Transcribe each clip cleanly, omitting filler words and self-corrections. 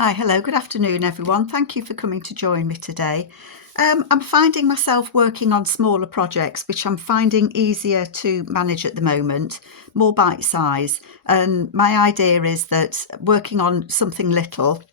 Hi, hello, good afternoon everyone. Thank you for coming to join me today. I'm finding myself working on smaller projects, which I'm finding easier to manage at the moment, more bite size. And my idea is that working on something little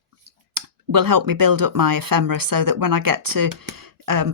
will help me build up my ephemera so that when I get to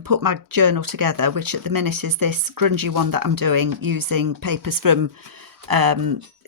put my journal together, which at the minute is this grungy one that I'm doing using papers from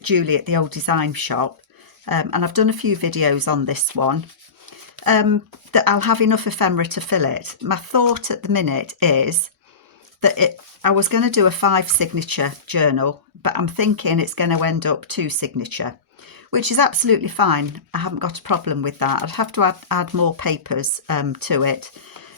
Julie at the Old Design Shop, and I've done a few videos on this one, that I'll have enough ephemera to fill it. My thought at the minute is that I was going to do a 5 signature journal, but I'm thinking it's going to end up 2 signature, which is absolutely fine. I haven't got a problem with that. I'd have to add more papers to it,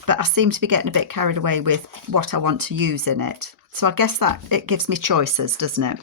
but I seem to be getting a bit carried away with what I want to use in it. So I guess that it gives me choices, doesn't it?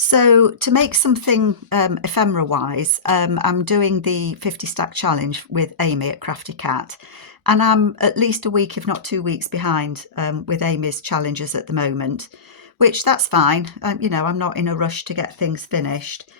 So to make something ephemera wise, I'm doing the 50 stack challenge with Amy at Crafty Cat, and I'm at least a week, if not 2 weeks behind with Amy's challenges at the moment, which that's fine. You know, I'm not in a rush to get things finished.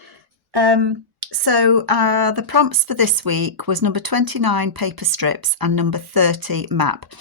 So the prompts for this week was number 29 paper strips and number 30 map.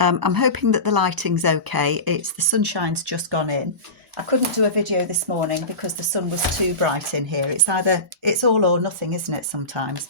I'm hoping that the lighting's okay. The sunshine's just gone in. I couldn't do a video this morning because the sun was too bright in here. It's all or nothing, isn't it, sometimes?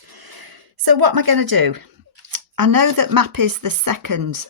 So what am I going to do? I know that map is the second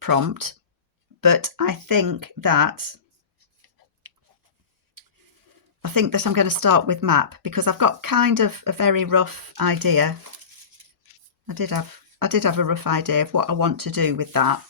prompt, but I think that I'm going to start with map because I've got kind of a very rough idea. I did have a rough idea of what I want to do with that.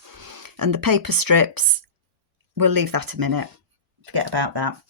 And the paper strips, we'll leave that a minute. Forget about that.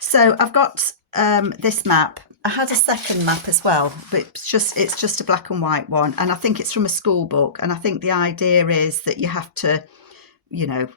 So I've got this map. I had a second map as well, but it's just a black and white one, and I think it's from a school book, and I think the idea is that you have to, you know,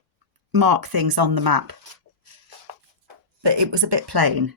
mark things on the map, but it was a bit plain.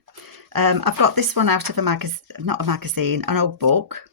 I've got this one out of an old book,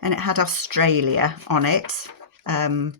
and it had Australia on it, and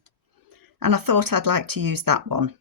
I thought I'd like to use that one.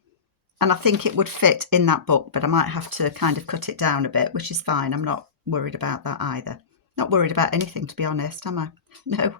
And I think it would fit in that book, but I might have to kind of cut it down a bit, which is fine. I'm not worried about that either. Not worried about anything, to be honest, am I? No.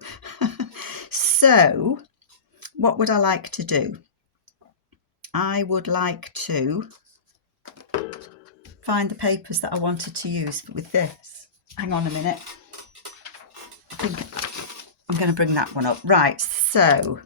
So what would I like to do? I would like to find the papers that I wanted to use with this. Hang on a minute. I think I'm going to bring that one up. Right, so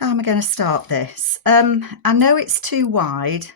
how am I going to start this? I know it's too wide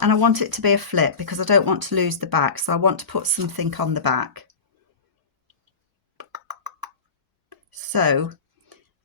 and I want it to be a flip because I don't want to lose the back. So I want to put something on the back. So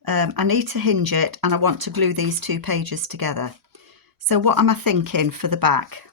I need to hinge it and I want to glue these 2 pages together. So what am I thinking for the back?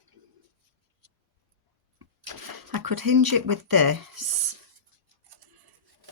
I could hinge it with this.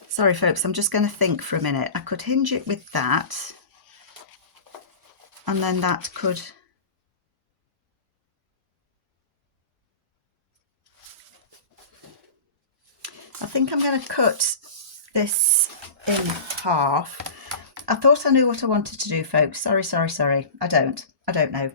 Sorry folks, I'm just going to think for a minute. I could hinge it with that, and then that could, I think I'm going to cut this in half. I thought I knew what I wanted to do, folks. Sorry. I don't know.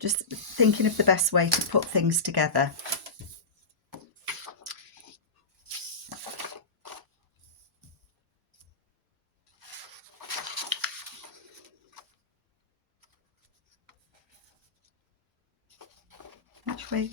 Just thinking of the best way to put things together.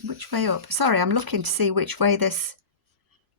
Which way up? Sorry, I'm looking to see which way this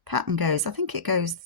pattern goes. I think it goes,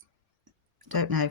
don't know.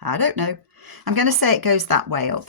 I don't know. I'm going to say it goes that way up.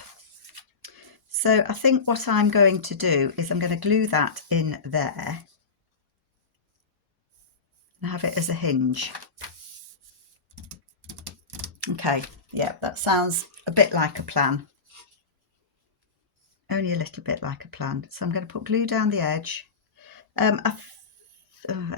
So I think what I'm going to do is I'm going to glue that in there and have it as a hinge. Okay, yeah, that sounds a bit like a plan. Only a little bit like a plan. So I'm going to put glue down the edge. I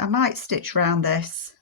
might stitch round this.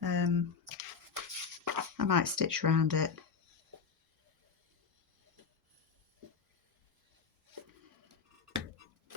I might stitch round it.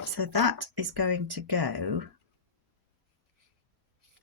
So that is going to go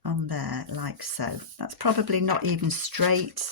on there like so. That's probably not even straight,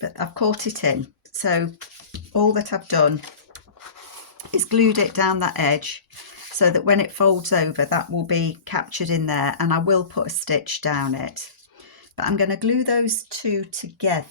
but I've caught it in. So all that I've done is glued it down that edge. so that when it folds over, that will be captured in there, and I will put a stitch down it. But I'm going to glue those two together.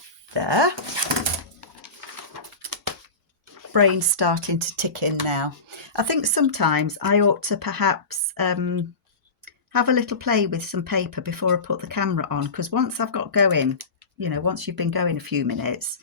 Brain's starting to tick in now. I think sometimes I ought to perhaps have a little play with some paper before I put the camera on, because once I've got going, you know, once you've been going a few minutes,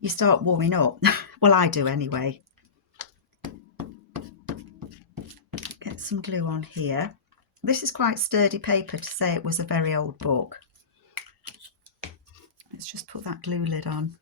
you start warming up. Well, I do anyway. Get some glue on here. This is quite sturdy paper to say it was a very old book. Let's just put that glue lid on.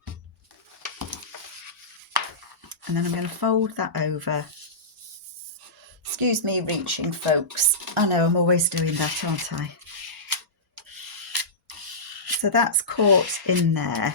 And then I'm going to fold that over. Excuse me reaching, folks. I know I'm always doing that, aren't I? So that's caught in there.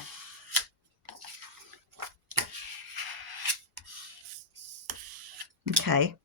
Okay.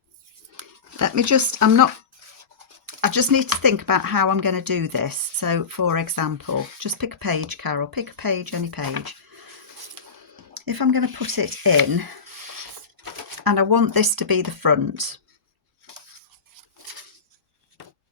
Let me just, I just need to think about how I'm going to do this. So, for example, just pick a page, Carol. Pick a page, any page. If I'm going to put it in, and I want this to be the front,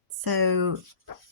so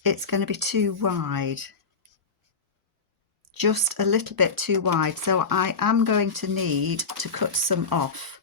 it's going to be too wide. Just a little bit too wide. So I am going to need to cut some off.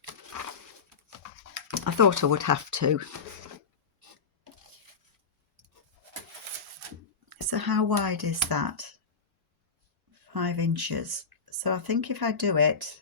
I thought I would have to. So how wide is that? 5 inches. So I think if I do it,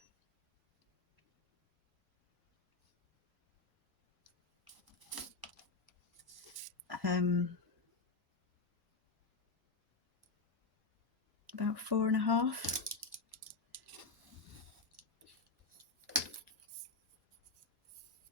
about 4.5.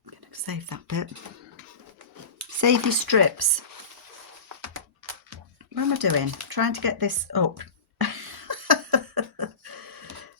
I'm going to save that bit. Save your strips. What am I doing? Trying to get this up.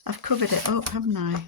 I've covered it up, haven't I?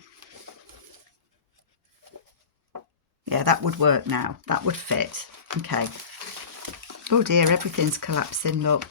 Yeah, that would work now. That would fit. Okay. Oh dear, everything's collapsing, look.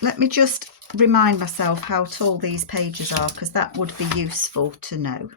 Let me just remind myself how tall these pages are, because that would be useful to know.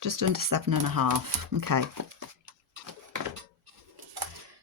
Just under 7.5. Okay.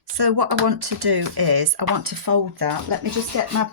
So what I want to do is, I want to fold that. Let me just get my...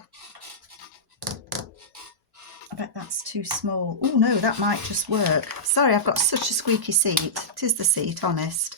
I bet that's too small. Oh no, that might just work. Sorry, I've got such a squeaky seat. It is the seat, honest.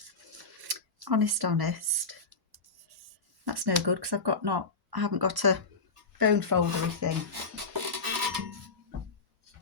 Honest. That's no good, because I haven't got a bone foldery thing.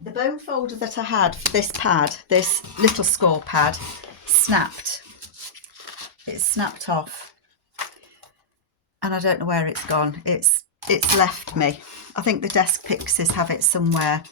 The bone folder that I had for this pad, this little score pad, snapped. It's snapped off. And I don't know where it's gone. It's left me. I think the desk pixies have it somewhere,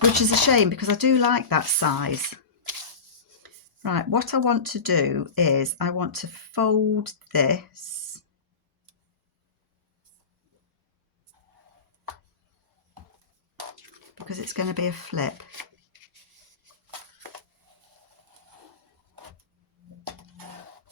which is a shame because I do like that size. Right, what I want to do is I want to fold this because it's going to be a flip.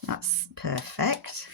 That's perfect.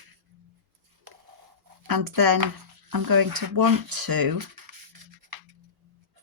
And then I'm going to want to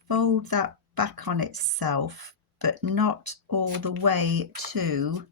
fold that back on itself, but not all the way to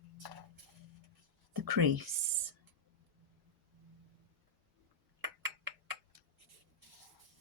the crease.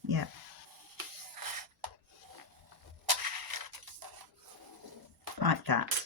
Yeah. Like that.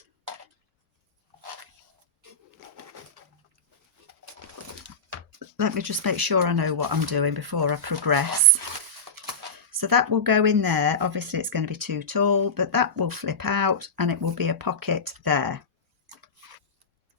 Let me just make sure I know what I'm doing before I progress. So that will go in there. Obviously it's going to be too tall, but that will flip out and it will be a pocket there.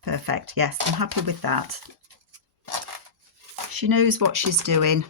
Perfect. Yes, I'm happy with that. She knows what she's doing,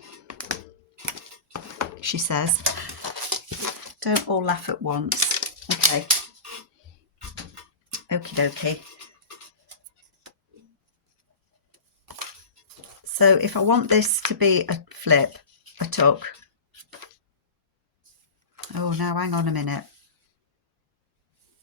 she says. Don't all laugh at once. Okay. Okie dokie. So if I want this to be a flip, a tuck. Oh, now hang on a minute.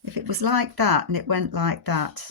If it was like that and it went like that,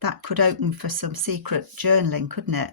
that could open for some secret journaling, couldn't it?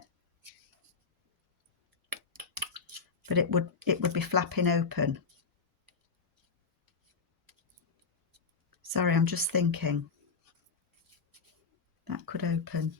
But it would be flapping open. Sorry, I'm just thinking. That could open.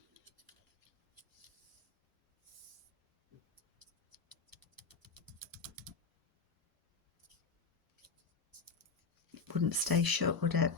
It wouldn't stay shut, would it?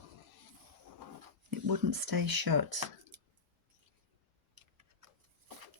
It wouldn't stay shut.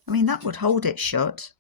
I mean, that would hold it shut.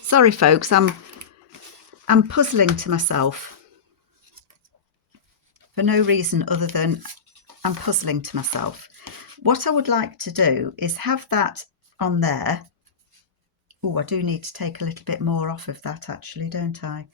Sorry, folks, I'm puzzling to myself for no reason other than I'm puzzling to myself. What I would like to do is have that on there. Oh, I do need to take a little bit more off of that actually, don't I?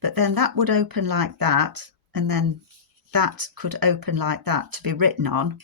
But then that would open like that, and then that could open like that to be written on,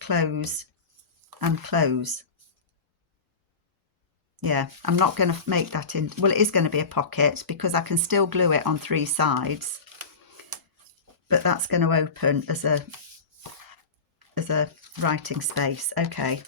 close and close. Yeah, I'm not going to make that in, well, it is going to be a pocket because I can still glue it on 3 sides, but that's going to open as a writing space. Okay.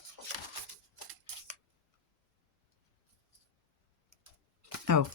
Oh,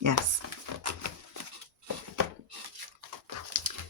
yes.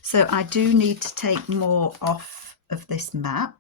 So I do need to take more off of this map.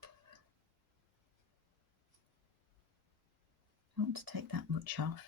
I don't want to take that much off.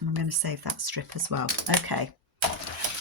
And I'm going to save that strip as well. Okay,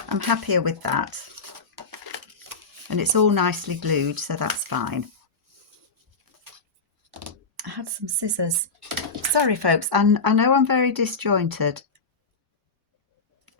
I'm happier with that. And it's all nicely glued, so that's fine. I had some scissors. Sorry, folks, and I know I'm very disjointed.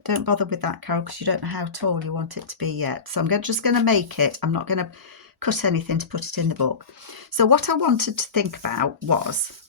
Don't bother with that, Carol, because you don't know how tall you want it to be yet. So I'm just going to make it. I'm not going to cut anything to put it in the book. So what I wanted to think about was,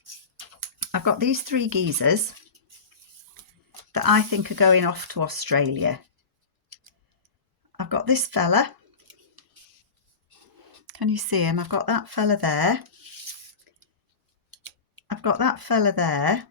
I've got these 3 geezers that I think are going off to Australia. I've got this fella. Can you see him? I've got that fella there. I've got that fella there.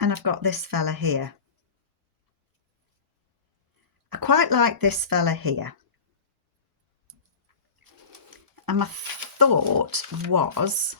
And I've got this fella here. I quite like this fella here. And my thought was,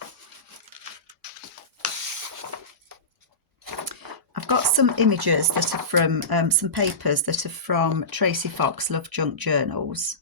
I've got some images that are from, some papers that are from Tracy Fox Love Junk Journals.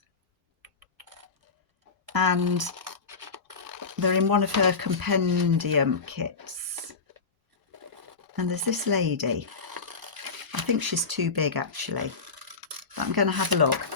And they're in one of her compendium kits. And there's this lady. I think she's too big actually. But I'm going to have a look.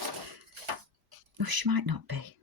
Oh, she might not be.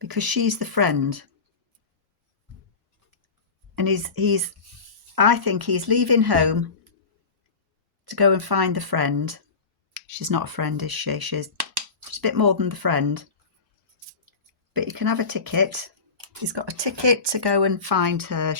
Because she's the friend. And I think he's leaving home to go and find the friend. She's not a friend, is she? She's a bit more than the friend. But you can have a ticket. He's got a ticket to go and find her.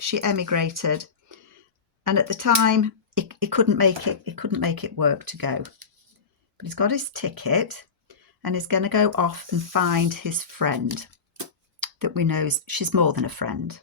She emigrated. And at the time, he couldn't make it work to go. But he's got his ticket and he's going to go off and find his friend that we know she's more than a friend.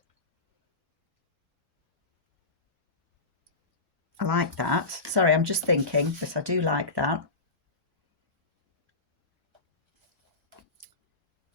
I like that. Sorry, I'm just thinking, but I do like that.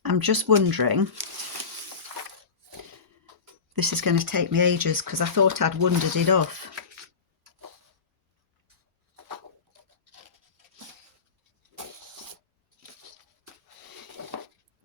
I'm just wondering, this is going to take me ages because I thought I'd wondered it off.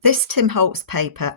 This Tim Holtz paper,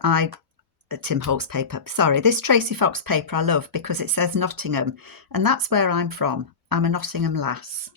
this Tracy Fox paper I love because it says Nottingham, and that's where I'm from. I'm a Nottingham lass.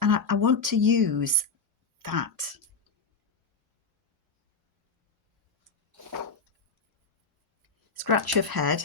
And I want to use that. Scratch of head.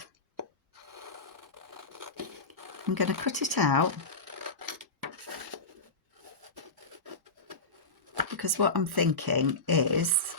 I'm going to cut it out because what I'm thinking is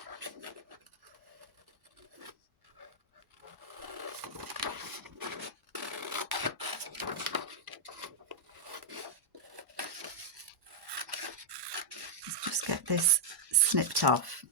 let's just get this snipped off.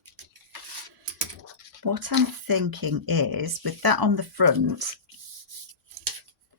What I'm thinking is, with that on the front,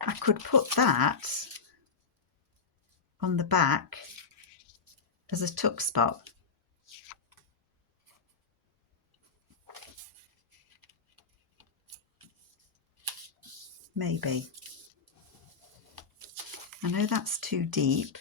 I could put that on the back as a tuck spot. maybe. I know that's too deep,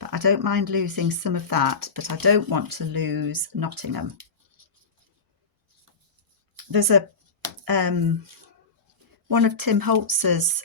but I don't mind losing some of that, but I don't want to lose Nottingham. There's a one of Tim Holtz's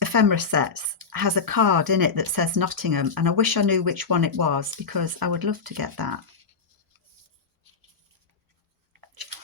ephemera sets has a card in it that says Nottingham, and I wish I knew which one it was because I would love to get that.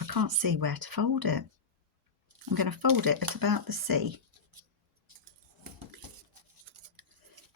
I can't see where to fold it. I'm going to fold it at about the C.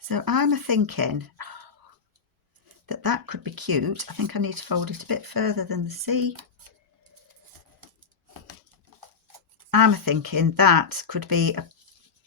So I'm thinking that that could be cute. I think I need to fold it a bit further than the C. I'm thinking that could be a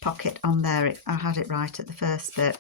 pocket on there. I had it right at the first bit.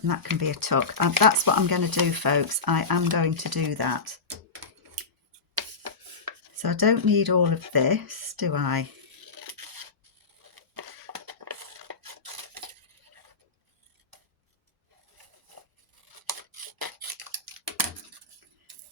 And that can be a tuck. That's what I'm going to do, folks. I am going to do that. So I don't need all of this, do I?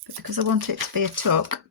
But because I want it to be a tuck,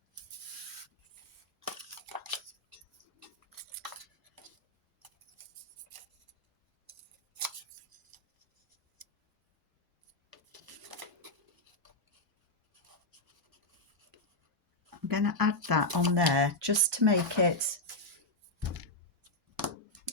I'm going to add that on there just to make it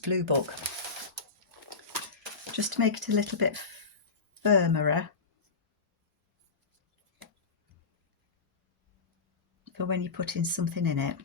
blue book, just to make it a little bit firmer for when you're putting something in it.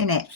Okay.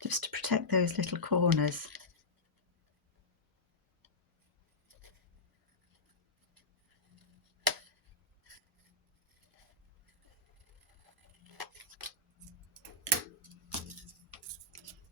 Just to protect those little corners.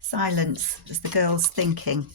Silence, as the girl's thinking.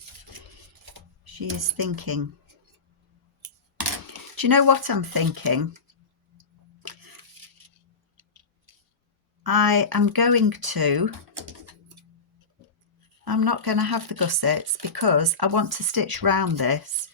She is thinking. Do you know what I'm thinking? I'm not going to have the gussets because I want to stitch round this,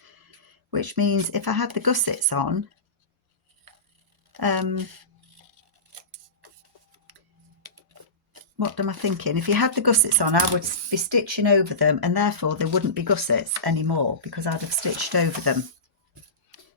which means if I had the gussets on, what am I thinking? If you had the gussets on, I would be stitching over them, and therefore there wouldn't be gussets anymore because I'd have stitched over them.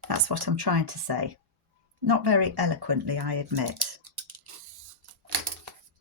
That's what I'm trying to say. Not very eloquently, I admit.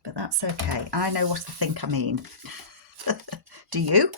But that's okay. I know what I think I mean. Do you?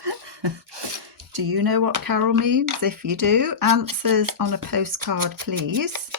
Do you know what Carol means? If you do, answers on a postcard, please.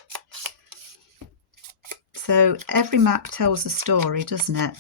So every map tells a story, doesn't it?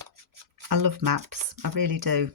I love maps. I really do.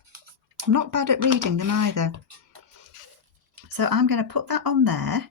I'm not bad at reading them either. So I'm going to put that on there.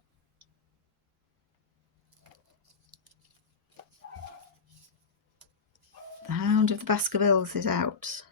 The Hound of the Baskervilles is out.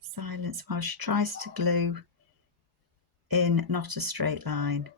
Silence while she tries to glue in not a straight line.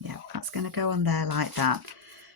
Yeah, that's going to go on there like that.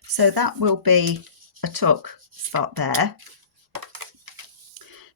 So that will be a tuck spot there.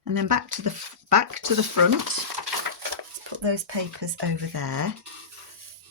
And then back to the front. Let's put those papers over there.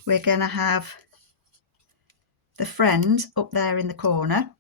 We're going to have the friend up there in the corner.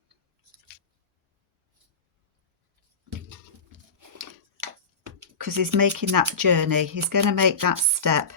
Because he's making that journey. He's going to make that step.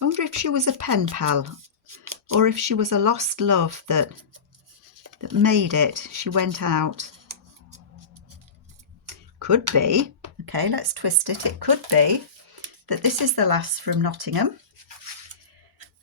I wonder if she was a pen pal or if she was a lost love that made it. She went out. Could be. Okay, let's twist it. It could be that this is the lass from Nottingham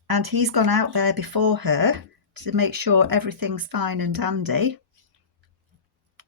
and he's gone out there before her to make sure everything's fine and dandy.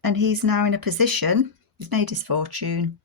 And he's now in a position, he's made his fortune,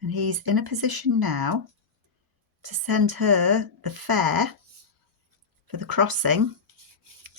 and he's in a position now to send her the fare for the crossing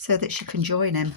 so that she can join him.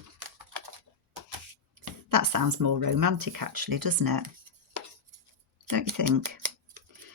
That sounds more romantic actually, doesn't it? Don't you think?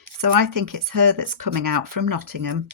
So I think it's her that's coming out from Nottingham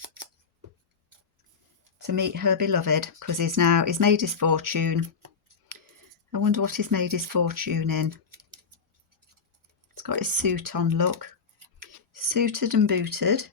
to meet her beloved, because he's made his fortune. I wonder what he's made his fortune in. He's got his suit on, look. Suited and booted.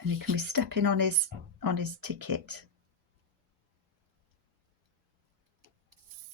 And he can be stepping on his ticket.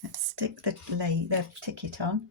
Let's stick the ticket on.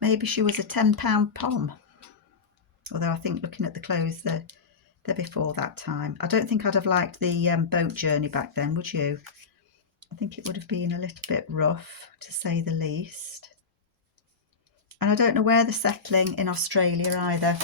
Maybe she was a £10 pom. Although I think looking at the clothes, they're before that time. I don't think I'd have liked the boat journey back then, would you? I think it would have been a little bit rough, to say the least. And I don't know where they're settling in Australia either.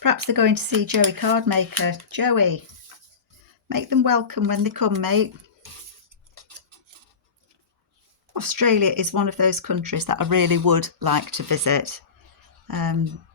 Perhaps they're going to see Joey Cardmaker. Joey, make them welcome when they come, mate. Australia is one of those countries that I really would like to visit.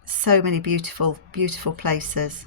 So many beautiful, beautiful places.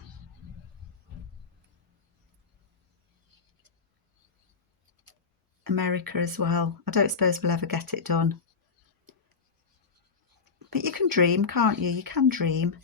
America as well. I don't suppose we'll ever get it done. But you can dream, can't you? You can dream.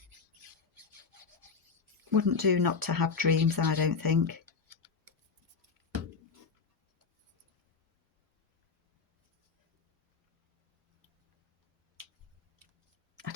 Wouldn't do not to have dreams, I don't think.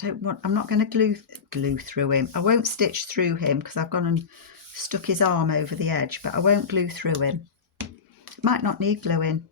I'm not going to glue through him. I won't stitch through him because I've gone and stuck his arm over the edge, but I won't glue through him. It might not need gluing.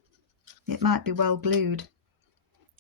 It might be well glued,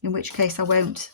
in which case I won't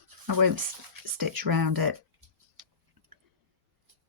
stitch around it.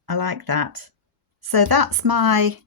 I like that. So that's my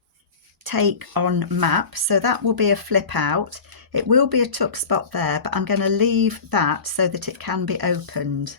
take on map. So that will be a flip out. It will be a tuck spot there, but I'm going to leave that so that it can be opened.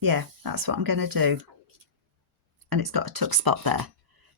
Yeah, that's what I'm going to do. And it's got a tuck spot there.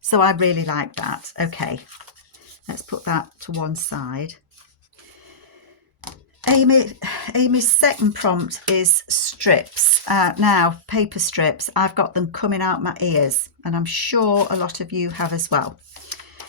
So I really like that. Okay, let's put that to one side. Amy's second prompt is strips. Now, paper strips, I've got them coming out my ears, and I'm sure a lot of you have as well.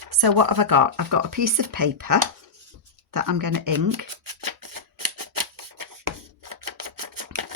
So what have I got? I've got a piece of paper that I'm going to ink.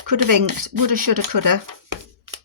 Could have inked, woulda, shoulda, coulda,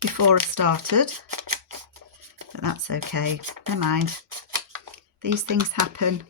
before I started, but that's okay, never mind. These things happen.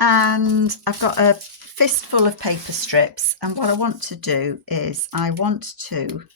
And I've got a fistful of paper strips, and what I want to do is I want to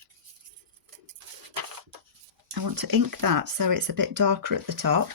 ink that so it's a bit darker at the top,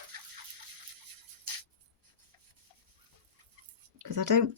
because I don't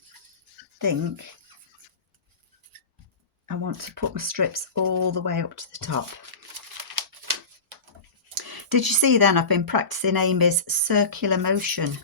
think I want to put my strips all the way up to the top. Did you see then I've been practicing Amy's circular motion?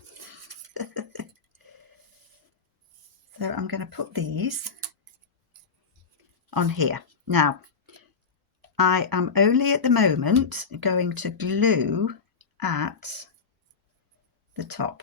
So I'm going to put these on here. Now, I am only at the moment going to glue at the top.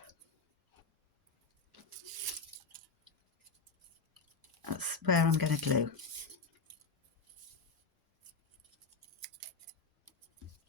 That's where I'm going to glue.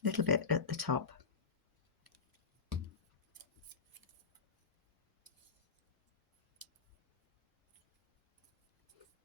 A little bit at the top.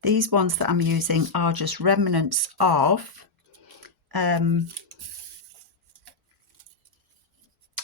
These ones that I'm using are just remnants of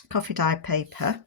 coffee dyed paper,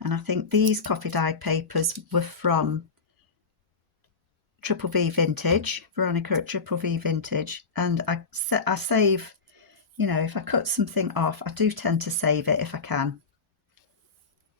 and I think these coffee dyed papers were from Triple V Vintage, Veronica at Triple V Vintage, and I save, you know, if I cut something off, I do tend to save it if I can.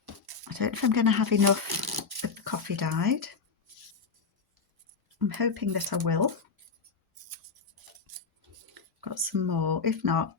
I don't know if I'm going to have enough of the coffee dyed. I'm hoping that I will. Got some more. If not,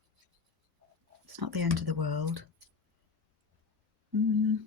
it's not the end of the world. There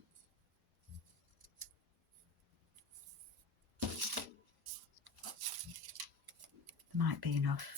might be enough.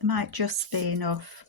There might just be enough.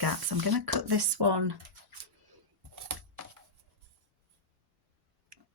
gaps. I'm going to cut this one.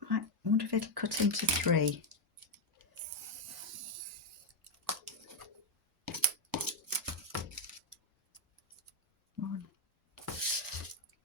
I wonder if it'll cut into 3.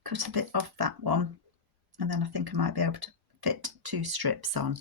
Cut a bit off that one, and then I think I might be able to fit 2 strips on.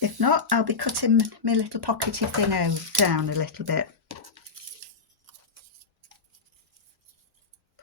If not, I'll be cutting my little pockety thing down a little bit.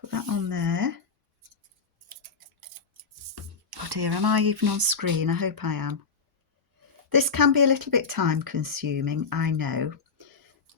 Put that on there. Oh dear, am I even on screen? I hope I am. This can be a little bit time consuming, I know.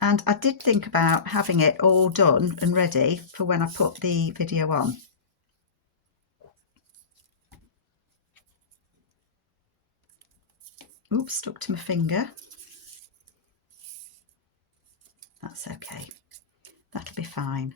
And I did think about having it all done and ready for when I put the video on. Oops, stuck to my finger. That's okay. That'll be fine.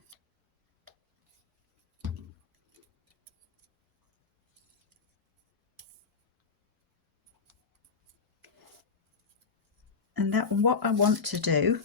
And that what I want to do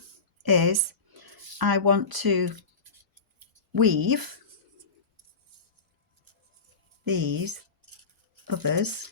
is I want to weave these others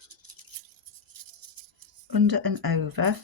under and over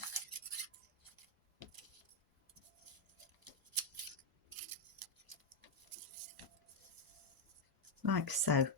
like so.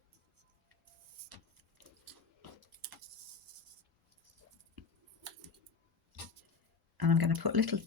And I'm going to put little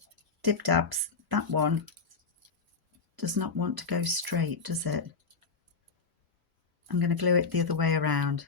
dib dabs. That one does not want to go straight, does it? I'm going to glue it the other way around.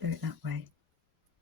Glue it that way.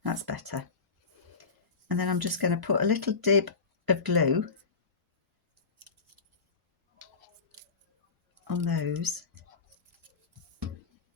That's better. And then I'm just going to put a little dib of glue on those.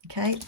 Okay.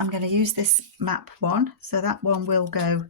I'm going to use this map one, so that one will go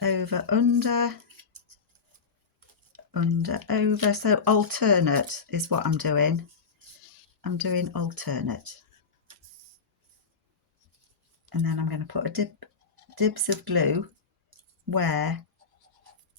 over, under, over. So alternate is what I'm doing. I'm doing alternate. And then I'm going to put a dibs of glue where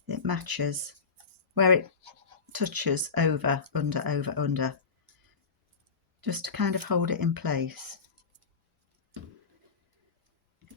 it matches, where it touches over, under, just to kind of hold it in place.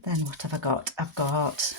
Then what have I got? I've got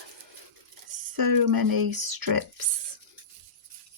so many strips.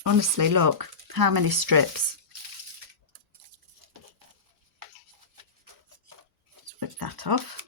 Honestly, look how many strips. Let's rip that off.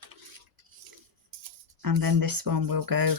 And then this one will go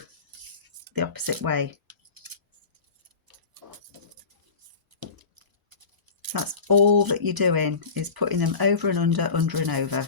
the opposite way. That's all that you're doing, is putting them over and under and over.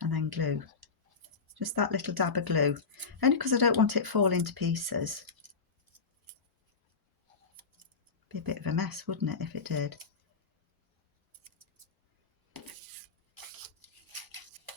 And then glue. Just that little dab of glue. Only because I don't want it falling to pieces. Be a bit of a mess, wouldn't it, if it did?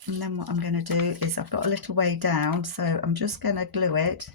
And then what I'm going to do is, I've got a little way down, so I'm just going to glue it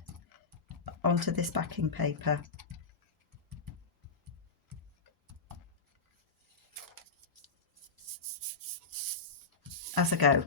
onto this backing paper. As I go.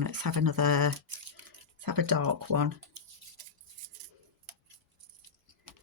Let's have another, let's have a dark one.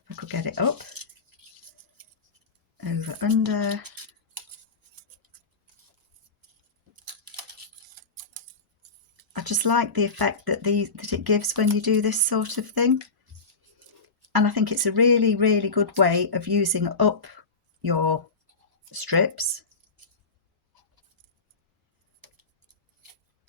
If I could get it up, over, under. I just like the effect that it gives when you do this sort of thing. And I think it's a really, really good way of using up your strips.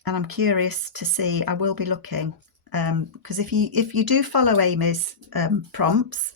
And I'm curious to see, I will be looking, because if you do follow Amy's prompts,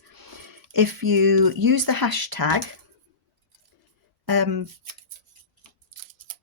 if you use the hashtag, the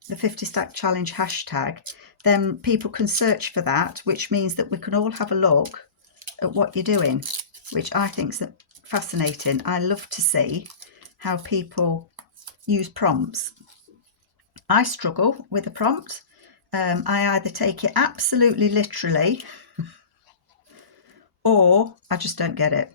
50 Stack Challenge hashtag, then people can search for that, which means that we can all have a look at what you're doing, which I think is fascinating. I love to see how people use prompts. I struggle with a prompt. I either take it absolutely literally or I just don't get it.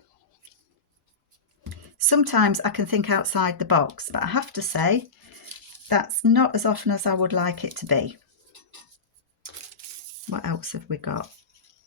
Sometimes I can think outside the box, but I have to say that's not as often as I would like it to be. What else have we got?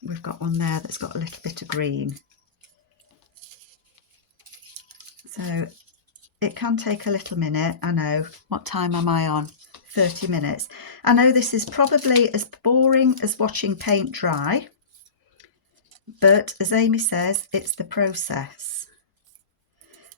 We've got one there that's got a little bit of green. So it can take a little minute, I know. What time am I on? 30 minutes. I know this is probably as boring as watching paint dry, but as Amy says, it's the process.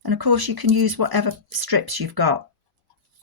And of course you can use whatever strips you've got.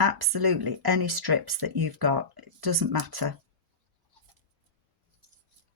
Absolutely any strips that you've got. It doesn't matter.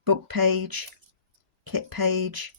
Book page, kit page,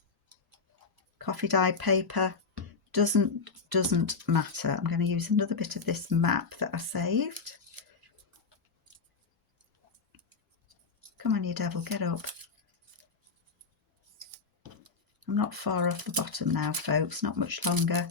coffee dyed paper. Doesn't matter. I'm going to use another bit of this map that I saved. Come on, you devil, get up. I'm not far off the bottom now, folks, not much longer.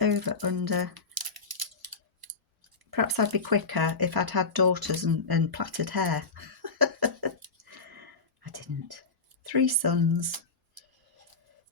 Over, under. Perhaps I'd be quicker if I'd had daughters and plaited hair. I didn't. 3 sons.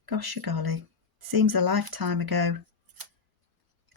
Gosh, golly. Seems a lifetime ago.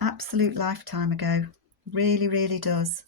Absolute lifetime ago. Really, really does.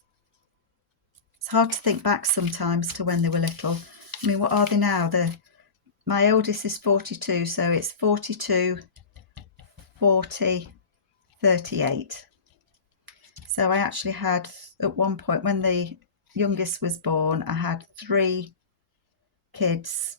It's hard to think back sometimes to when they were little. I mean, what are they now? My oldest is 42, so it's 42, 40, 38. So I actually had, at one point, when the youngest was born, I had 3 kids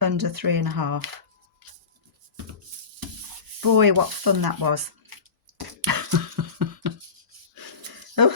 under 3.5. Boy, what fun that was. Oh,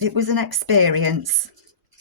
it was an experience,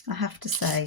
I have to say.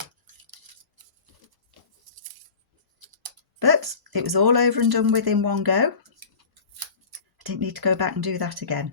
But it was all over and done with in one go. I didn't need to go back and do that again.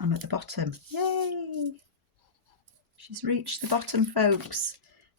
I'm at the bottom. Yay! She's reached the bottom, folks.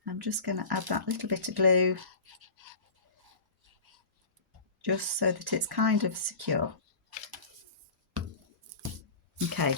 I'm just going to add that little bit of glue just so that it's kind of secure. Okay,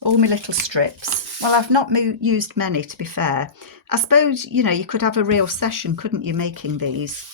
all my little strips. Well, I've not used many, to be fair. I suppose, you know, you could have a real session, couldn't you, making these?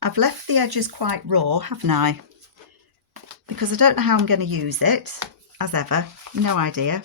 I've left the edges quite raw, haven't I? Because I don't know how I'm going to use it, as ever. No idea.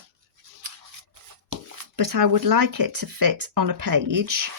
But I would like it to fit on a page,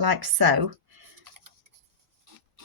like so.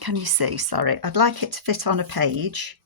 Can you see? Sorry. I'd like it to fit on a page.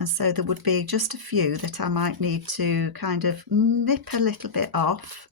And so there would be just a few that I might need to kind of nip a little bit off,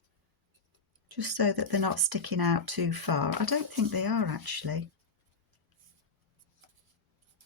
just so that they're not sticking out too far. I don't think they are, actually.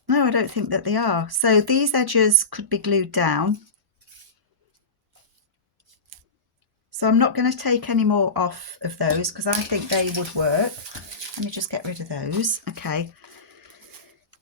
No, I don't think that they are. So these edges could be glued down. So I'm not going to take any more off of those because I think they would work. Let me just get rid of those. Okay.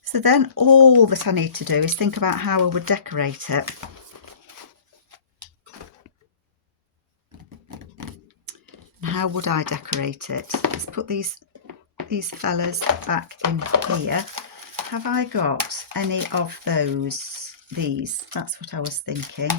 So then all that I need to do is think about how I would decorate it. And how would I decorate it? Let's put these fellas back in here. Have I got any of those? These. That's what I was thinking.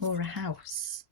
Or a house.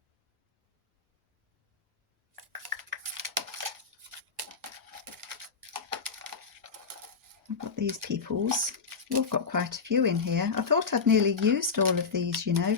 I've got these peoples. We've got quite a few in here. I thought I'd nearly used all of these, you know.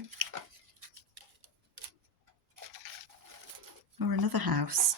Or another house.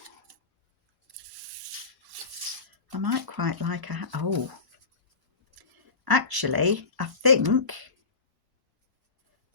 I might quite like a... Oh. Actually, I think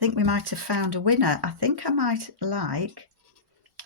we might have found a winner. I think I might like...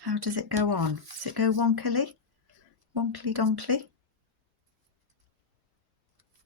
How does it go on? Does it go wonkily? Wonkly donkly?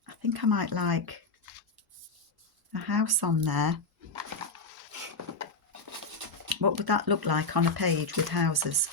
I think I might like a house on there. What would that look like on a page with houses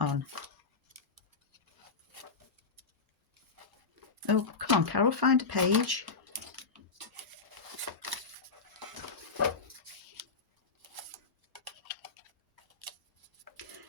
on? Oh, come on, Carol, find a page.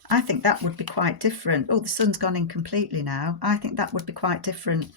I think that would be quite different. Oh, the sun's gone in completely now. I think that would be quite different.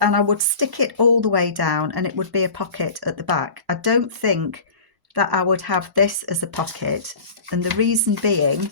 And I would stick it all the way down and it would be a pocket at the back. I don't think that I would have this as a pocket, and the reason being,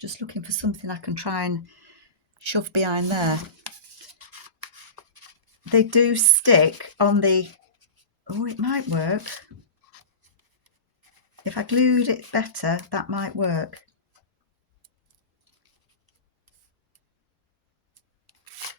just looking for something I can try and shove behind there. They do stick on the, oh, it might work. If I glued it better, that might work.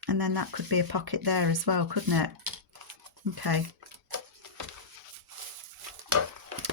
And then that could be a pocket there as well, couldn't it? Okay.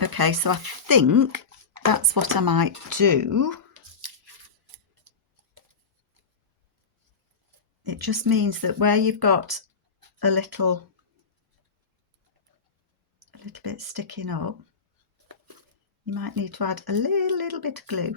Okay, so I think that's what I might do. It just means that where you've got a little bit sticking up, you might need to add a little bit of glue.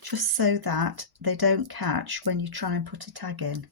Just so that they don't catch when you try and put a tag in.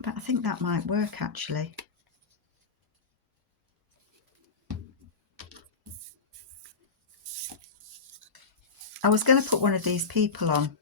But I think that might work actually. I was going to put one of these people on.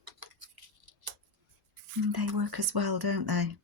They work as well, don't they?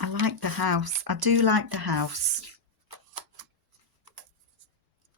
I like the house. I do like the house.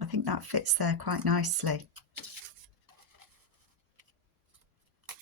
I think that fits there quite nicely.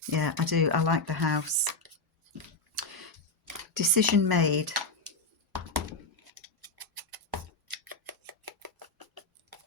Yeah, I do. I like the house. Decision made.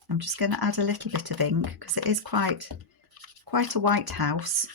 I'm just going to add a little bit of ink because it is quite a white house.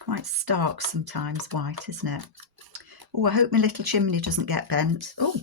Quite stark sometimes white, isn't it? Oh, I hope my little chimney doesn't get bent. Oh,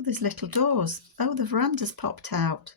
there's little doors. Oh, the veranda's popped out.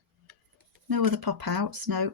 No other pop outs, no.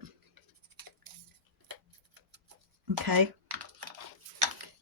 Okay.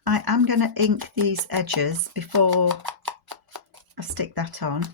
I am going to ink these edges before I stick that on.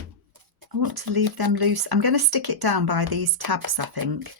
I want to leave them loose. I'm going to stick it down by these tabs, I think,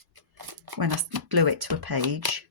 when I glue it to a page.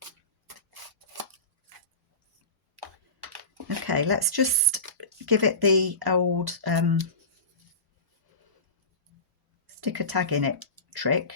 Okay, let's just give it the old stick a tag in it trick.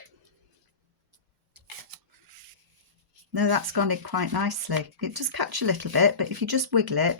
No, that's gone in quite nicely. It does catch a little bit, but if you just wiggle it.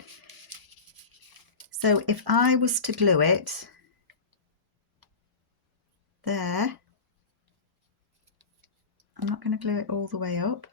So if I was to glue it there, I'm not going to glue it all the way up.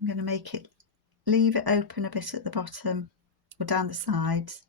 I'm going to make it, leave it open a bit at the bottom or down the sides,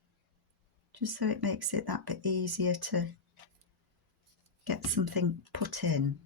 just so it makes it that bit easier to get something put in.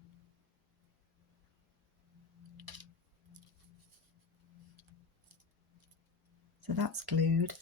So that's glued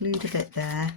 a bit there.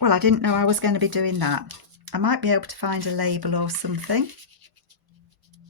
Well, I didn't know I was going to be doing that. I might be able to find a label or something,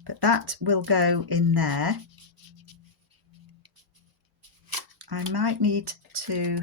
but that will go in there. I might need to,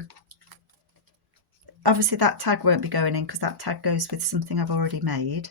obviously that tag won't be going in because that tag goes with something I've already made.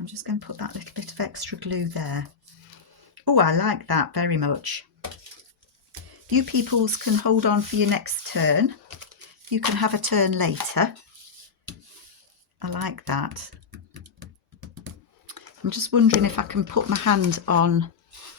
I'm just going to put that little bit of extra glue there. Oh, I like that very much. You peoples can hold on for your next turn. You can have a turn later. I like that. I'm just wondering if I can put my hand on,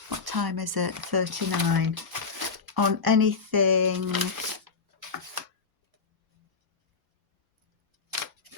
what time is it? 39. On anything.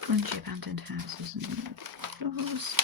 Grungy abandoned houses and floors.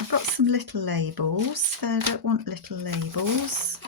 I've got some little labels. I don't want little labels.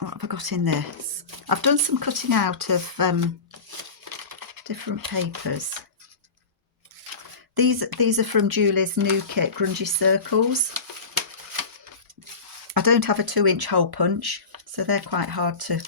What have I got in this? I've done some cutting out of different papers. These are from Julie's new kit, Grungy Circles. I don't have a 2-inch hole punch, so they're quite hard to,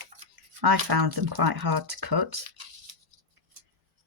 I found them quite hard to cut.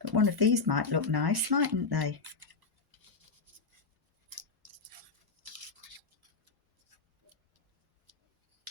But one of these might look nice, mightn't they?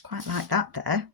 Quite like that there.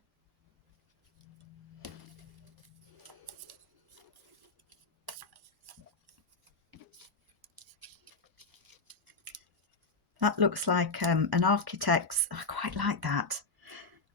That looks like an architect's. I quite like that.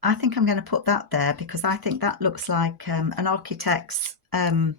I think I'm going to put that there because I think that looks like an architect's, I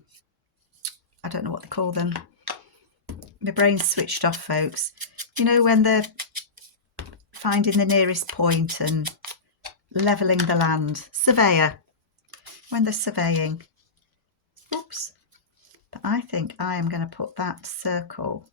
don't know what they call them. My brain's switched off, folks. You know, when they're finding the nearest point and levelling the land. Surveyor. When they're surveying. Oops. But I think I am going to put that circle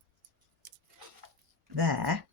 there.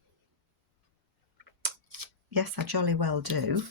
Yes, I jolly well do.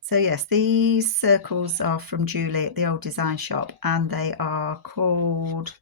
So yes, these circles are from Julie at the Old Design Shop, and they are called,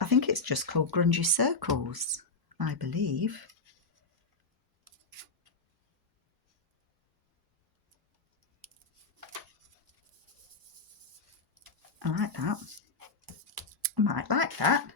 I think it's just called Grungy Circles, I believe. I like that. I might like that.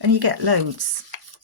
And you get loads.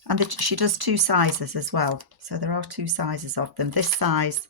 And she does 2 sizes as well. So there are 2 sizes of them. This size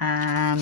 and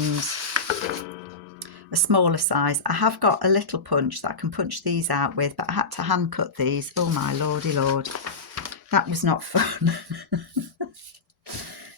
a smaller size. I have got a little punch that I can punch these out with, but I had to hand cut these. Oh my lordy lord. That was not fun.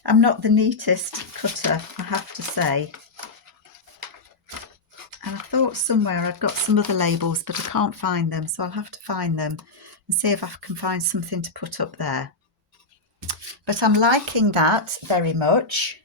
I'm not the neatest cutter, I have to say. And I thought somewhere I'd got some other labels, but I can't find them. So I'll have to find them and see if I can find something to put up there. But I'm liking that very much.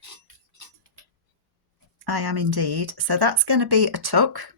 I am indeed. So that's going to be a tuck.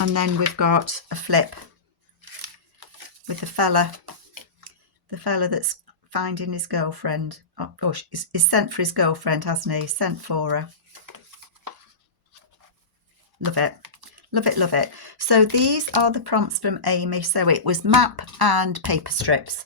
And then we've got a flip with the fella that's finding his girlfriend. Oh, he's sent for his girlfriend, hasn't he? Sent for her. Love it. Love it, love it. So these are the prompts from Amy. So it was map and paper strips.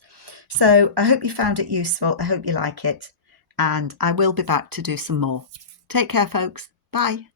So I hope you found it useful. I hope you like it. And I will be back to do some more. Take care, folks. Bye.